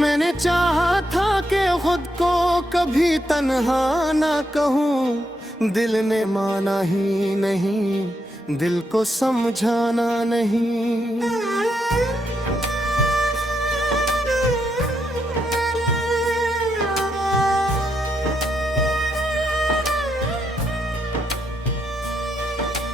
मैंने चाहा था कि खुद को कभी तन्हा ना कहूँ, दिल ने माना ही नहीं, दिल को समझाना नहीं।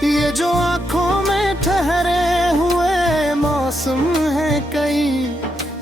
ये जो आँखों में ठहरे हुए मौसम है कई,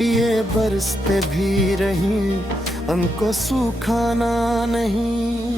ये बरसते भी रही, उनको सुखाना नहीं।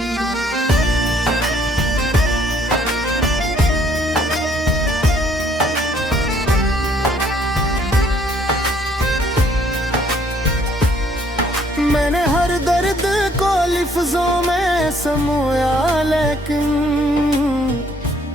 मैंने हर दर्द को लिफ्जों में समोया, लेकिन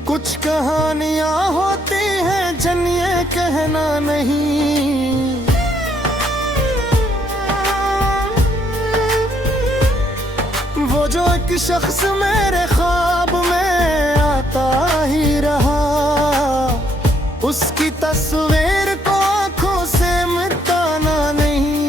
कुछ कहानियां होती हैं जिन्हें कहना नहीं। वो जो एक शख्स मेरे ख्वाब में आता ही रहा, उसकी तस्वीर को आंखों से मिटाना नहीं।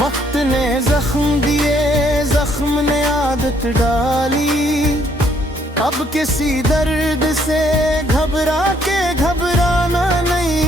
वक्त ने जख्म दिए, जख्म ने आदत डाली, अब किसी दर्द से घबरा के घबराना नहीं।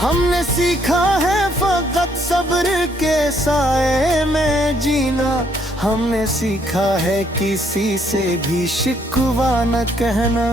हमने सीखा है फकत सब्र के साए में जीना, हमने सीखा है किसी से भी शिकवा न कहना।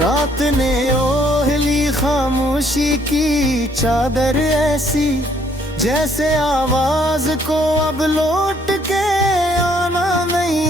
रात ने ओढ़ली खामोशी की चादर ऐसी, जैसे आवाज को अब लौट के आना नहीं।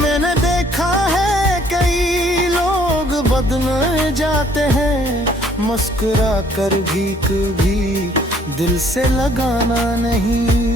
मैंने देखा है कई लोग बदल जाते हैं, मुस्कुरा कर भी कभी दिल से लगाना नहीं।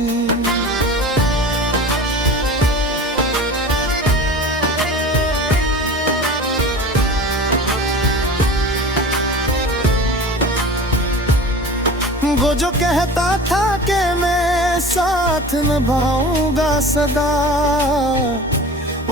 वो जो कहता था कि मैं साथ निभाऊंगा सदा,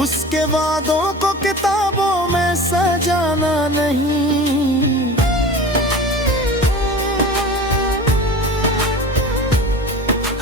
उसके वादों को किताबों में सजाना नहीं।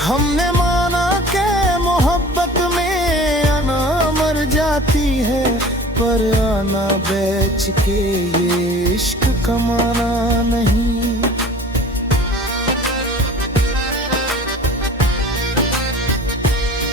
हमने माना कि मोहब्बत में आना मर जाती है, पर आना बेच के ये इश्क कमाना नहीं।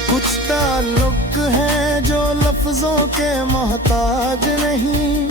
कुछ ताल्लुक है जो लफ्जों के मोहताज नहीं,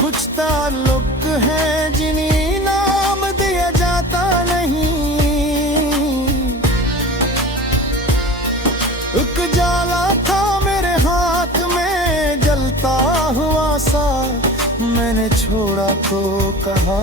कुछ ताल्लुक है जिन्हें नाम दिया जाता नहीं। एक जाला था मेरे हाथ में जलता हुआ सा, मैंने छोड़ा तो कहा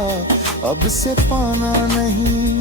अब से पाना नहीं।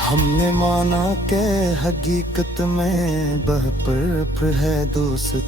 हमने माना के हकीकत में बहपर है दोस्त,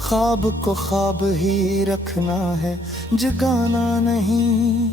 ख्वाब को ख्वाब ही रखना है, जगाना नहीं।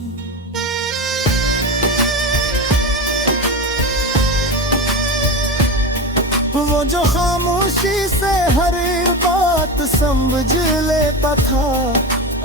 वो जो खामोशी से हर बात समझ लेता था,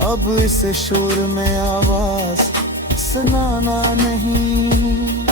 अब इस शोर में आवाज सुनाना नहीं।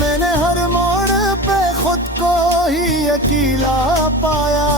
मैंने हर मोड़ पे खुद को ही अकेला पाया,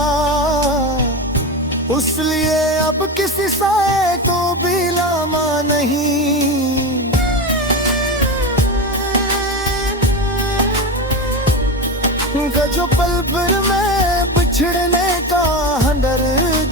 उसलिए अब किसी साए को भी लामा नहीं। जो पल भर में बिछड़ने का हंडर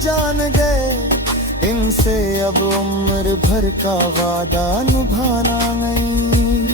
जान गए, इनसे अब उम्र भर का वादा निभाना नहीं।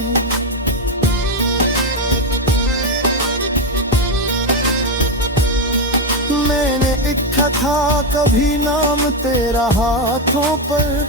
लिखा था कभी नाम तेरा हाथों पर,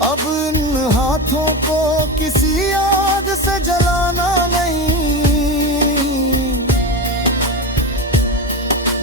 अब इन हाथों को किसी आग से जलाना नहीं।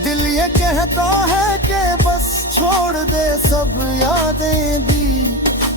दिल ये कहता है कि बस छोड़ दे सब यादें भी,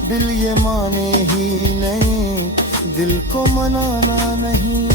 दिल ये माने ही नहीं, दिल को मनाना नहीं।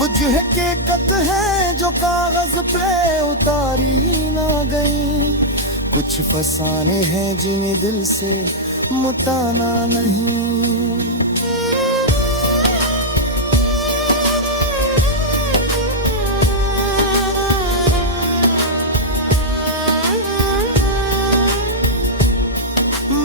वजह के कत है जो कागज पे उतारी ना गई, कुछ फसाने हैं जिन्हें दिल से मुताना नहीं।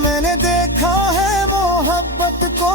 मैंने देखा है मोहब्बत को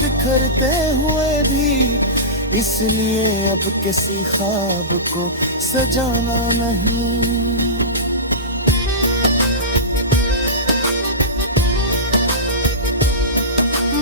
बिखरते हुए भी, इसलिए अब किसी ख्वाब को सजाना नहीं।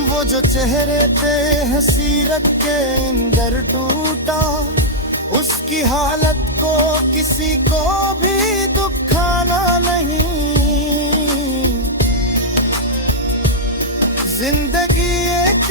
वो जो चेहरे पे हंसी रख के अंदर टूटा, उसकी हालत को किसी को भी दुखाना नहीं। जिंदगी एक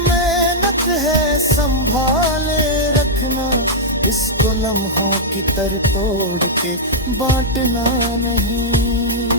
मेहनत है संभाले रखना, इसको लम्हों की तर तोड़ के बांटना नहीं।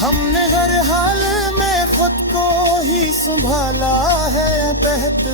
हमने हर हाल में खुद को ही संभाला है तहत,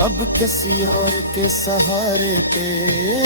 अब किसी और के सहारे पे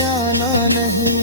आना नहीं।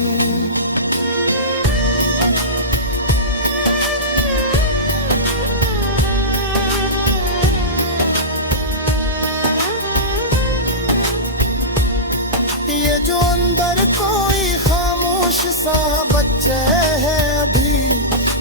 ये जो अंदर कोई खामोश सा बच्चा है अभी,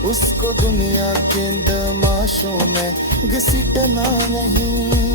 उसको दुनिया के तमाशों में घसीटना नहीं।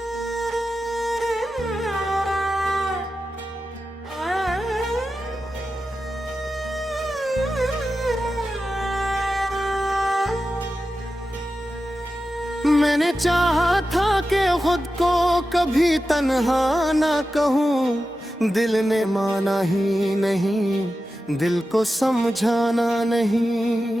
मैंने चाहा था कि खुद को कभी तन्हा ना कहूँ, दिल ने माना ही नहीं, दिल को समझाना नहीं।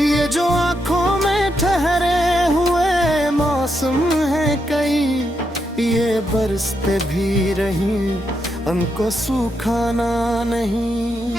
ये जो आँखों में ठहरे हुए मौसम है कई, ये बरसते भी रही, उनको सुखाना नहीं।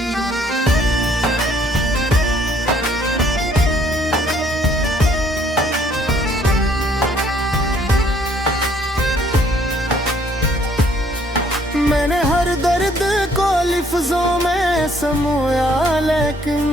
मैंने हर दर्द को लिफ्जों में समोया, लेकिन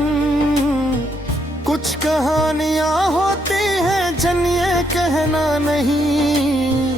कुछ कहानियां होती हैं जनिए कहना नहीं।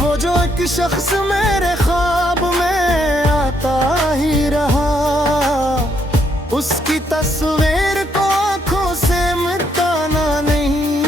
वो जो एक शख्स मेरे ख्वाब में आता ही रहा, उसकी तस्वीर को आंखों से मिटाना नहीं।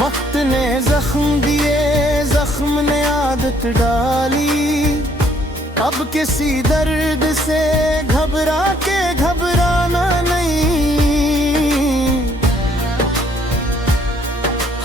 वक्त ने जख्म दिए, जख्म ने आदत डाली, अब किसी दर्द से घबरा के घबराना नहीं।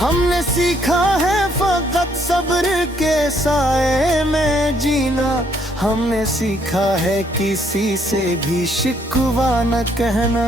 हमने सीखा है फकत सब्र के साए में जीना, हमने सीखा है किसी से भी शिकवा न कहना।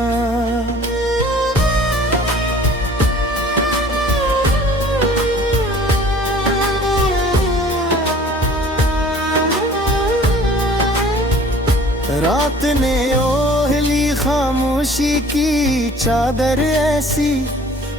रात ने ओढ़ली खामोशी की चादर ऐसी,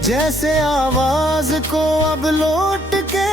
जैसे आवाज को अब लौट के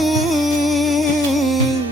नहीं।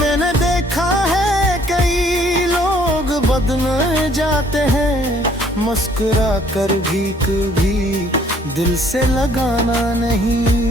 मैंने देखा है कई लोग बदल जाते हैं, मुस्कुरा कर भी कभी दिल से लगाना नहीं।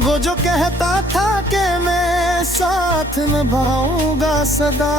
वो जो कहता था कि मैं साथ निभाऊंगा सदा,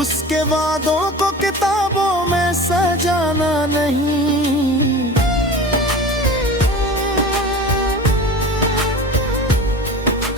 उसके वादों को किताबों में सजाना नहीं।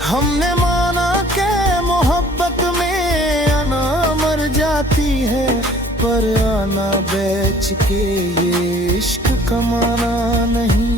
हमने माना कि मोहब्बत में आना मर जाती है, पर आना बेच के ये इश्क कमाना नहीं।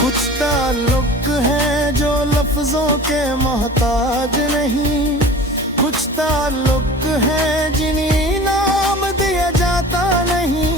कुछ ताल्लुक है जो लफ्जों के मोहताज नहीं, कुछ ताल्लुक है जिन्हें नाम दिया जाता नहीं।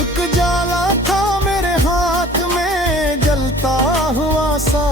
एक जाला था मेरे हाथ में जलता हुआ सा,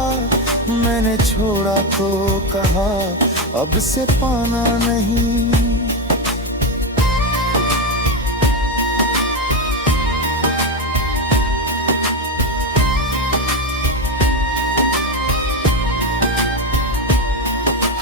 मैंने छोड़ा तो कहा अब से पाना नहीं।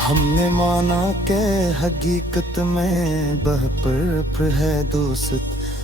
हमने माना के हकीकत में बहपर है दोस्त,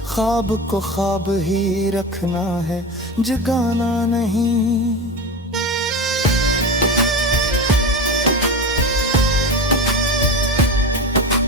ख्वाब को ख्वाब ही रखना है, जगाना नहीं।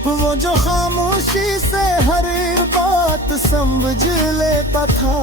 वो जो खामोशी से हर बात समझ लेता था,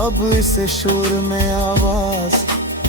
अब इसे शोर में आवाज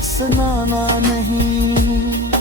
सुनाना नहीं।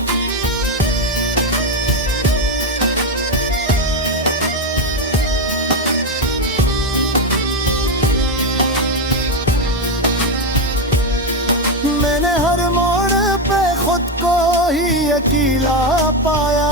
मैंने हर मोड़ पे खुद को ही अकेला पाया,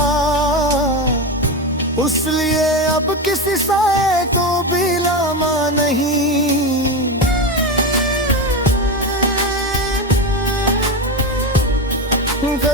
उस लिए अब किसी साए को भी लामा नहीं।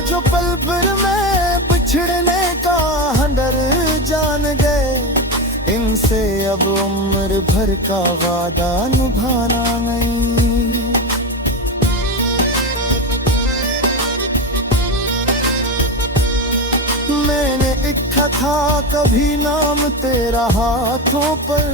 जो पल भर में बिछड़ने का हंडर जान गए, इनसे अब उम्र भर का वादा निभाना नहीं। मैंने लिखा था कभी नाम तेरा हाथों पर,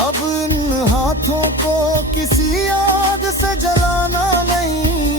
अब इन हाथों को किसी आग से जलाना नहीं।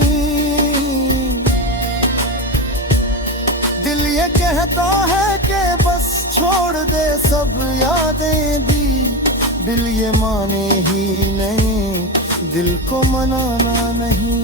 दिल ये कहता है कि बस छोड़ दे सब यादें भी, दिल ये माने ही नहीं, दिल को मनाना नहीं।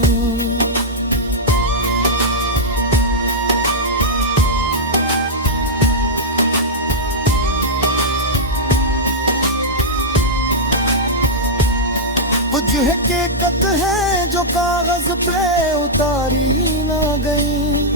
वजह के कत है जो कागज पे उतारी ना गई,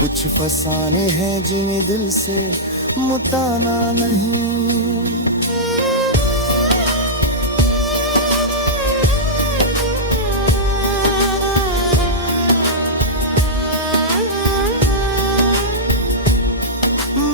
कुछ फसाने हैं जिन्हें दिल से मुताना नहीं।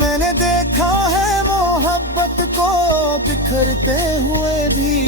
मैंने देखा है मोहब्बत को बिखरते हुए भी,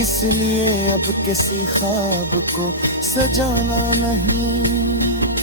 इसलिए अब किसी ख्वाब को सजाना नहीं।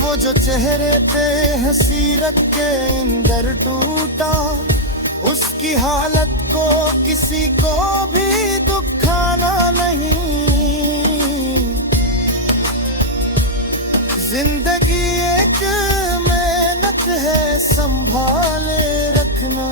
वो जो चेहरे पे हंसी रख के अंदर टूटा, उसकी हालत को किसी को भी दुखाना नहीं। जिंदगी एक मेहनत है संभाले रखना,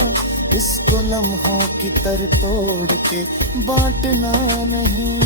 इसको लम्हों की तर तोड़ के बांटना नहीं।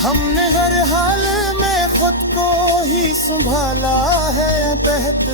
हमने हर हाल में खुद को ही संभाला है तहत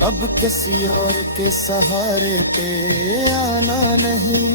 अब किसी और के सहारे पे आना नहीं।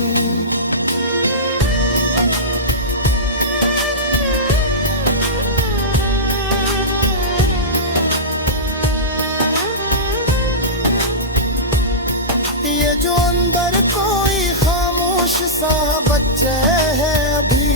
ये जो अंदर कोई खामोश सा बच्चा है अभी,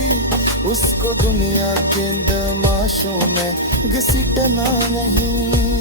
उसको दुनिया के तमाशों में घसीटना नहीं।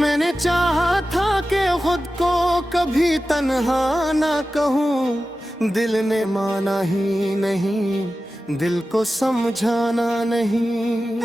मैंने चाहा था कि खुद को कभी तन्हा ना कहूँ, दिल ने माना ही नहीं, दिल को समझाना नहीं।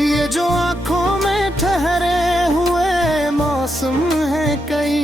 ये जो आँखों में ठहरे हुए मौसम है कई,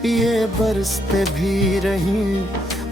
ये बरसते भी रही,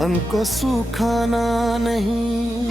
उनको सुखाना नहीं।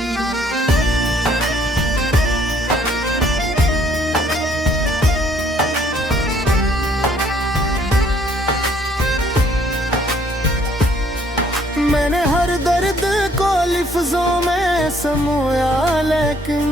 मैंने हर दर्द को लिफ्जों में समोया, लेकिन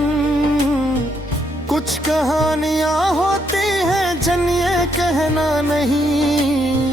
कुछ कहानियां होती हैं जनिए कहना नहीं।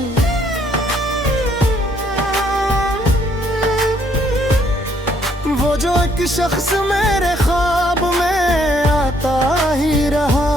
वो जो एक शख्स मेरे ख्वाब में आता ही रहा,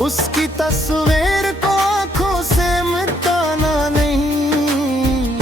उसकी तस्वीर को आंखों से मिटाना नहीं।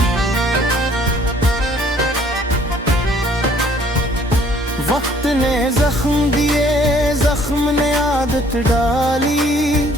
वक्त ने जख्म दिए, जख्म ने आदत डाली,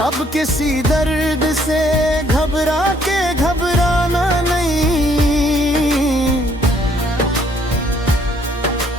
अब किसी दर्द से घबरा के घबराना नहीं।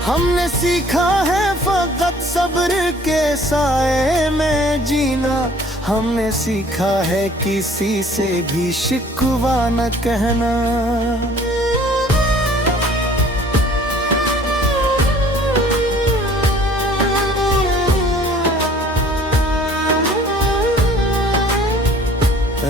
हमने सीखा है फकत सब्र के साए में जीना, हमने सीखा है किसी से भी शिकवा न कहना।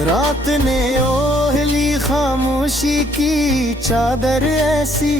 रात ने ओढ़ली खामोशी की चादर ऐसी,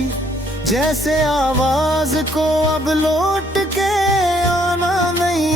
जैसे आवाज को अब लौट के आना नहीं।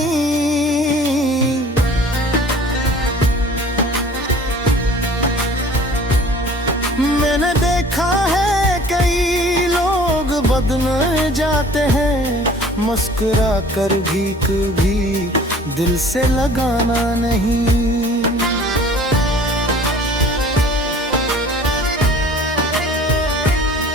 मैंने देखा है कई लोग बदल जाते हैं, मुस्कुरा कर भी कभी दिल से लगाना नहीं।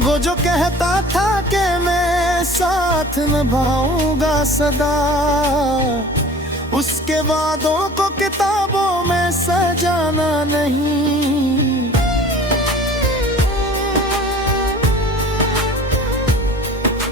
वो जो कहता था कि मैं साथ निभाऊंगा सदा, उसके वादों को किताबों में सजाना नहीं।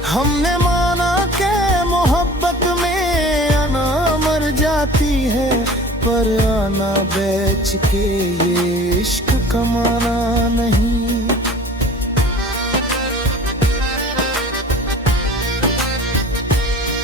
हमने माना कि मोहब्बत में आना मर जाती है, पर आना बेच के ये इश्क कमाना नहीं।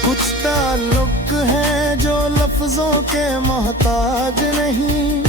कुछ ताल्लुक है जो लफ्जों के मोहताज नहीं,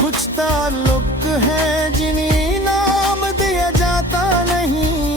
कुछ ताल्लुक है जिन्हें नाम दिया जाता नहीं।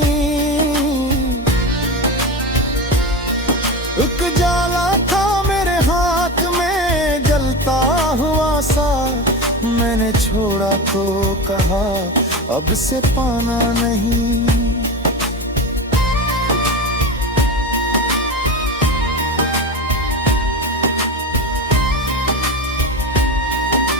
एक जाला था मेरे हाथ में जलता हुआ सा, मैंने छोड़ा तो कहा अब से पाना नहीं।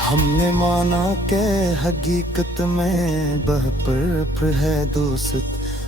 हमने माना के हकीकत में बहपर है दोस्त,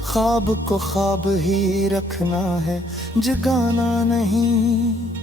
ख्वाब को ख्वाब ही रखना है, जगाना नहीं।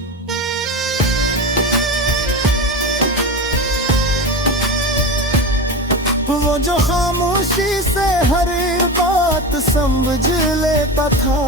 वो जो खामोशी से हर बात समझ लेता था,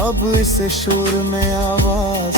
अब इसे शोर में आवाज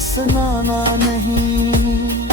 सुनाना नहीं।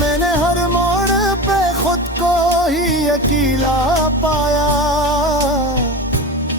मैंने हर मोड़ पे खुद को ही अकेला पाया,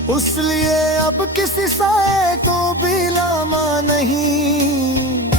उस लिए अब किसी साए को भी लामा नहीं।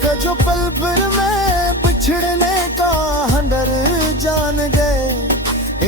का जो पल भर में बिछड़ने का डर जान गए,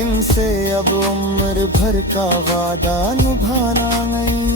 इनसे अब उम्र भर का वादा निभाना नहीं।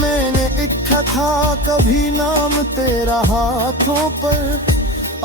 मैंने लिखा था कभी नाम तेरा हाथों पर,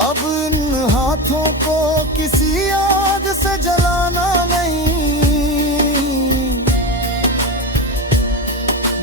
अब इन हाथों को किसी आग से जलाना नहीं।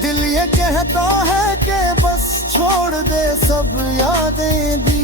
दिल ये कहता है कि बस छोड़ दे सब यादें दी,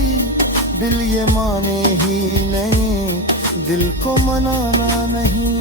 दिल ये माने ही नहीं, दिल को मनाना नहीं।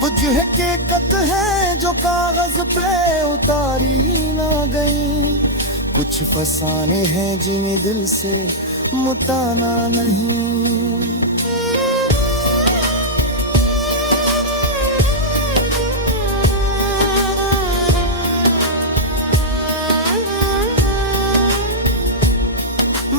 बुझे के कत है जो कागज पे उतारी ना गई, कुछ फसाने हैं जिन्हें दिल से मुताना नहीं।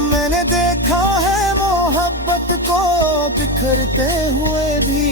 मैंने देखा है मोहब्बत को बिखरते हुए भी,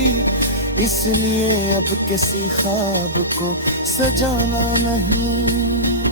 इसलिए अब किसी ख्वाब को सजाना नहीं।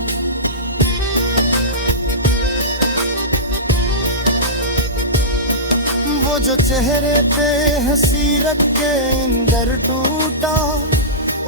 वो जो चेहरे पे हंसी रख के अंदर टूटा,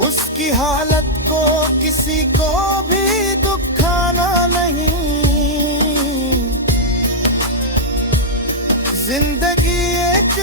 उसकी हालत को किसी को भी दुखाना नहीं। जिंदगी एक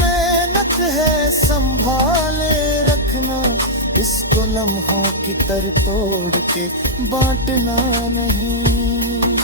मेहनत है संभाले रखना, इसको लम्हों की तर तोड़ के बांटना नहीं।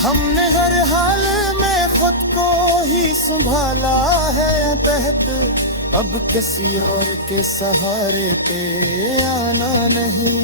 हमने हर हाल में खुद को ही संभाला है तहत, अब किसी और के सहारे पे आना नहीं।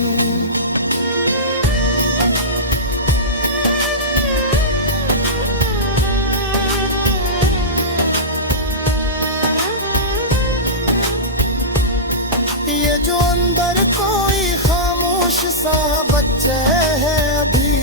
ये जो अंदर कोई खामोश सा बच्चा है अभी,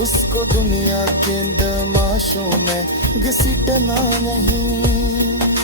उसको दुनिया के तमाशों में घसीटना नहीं।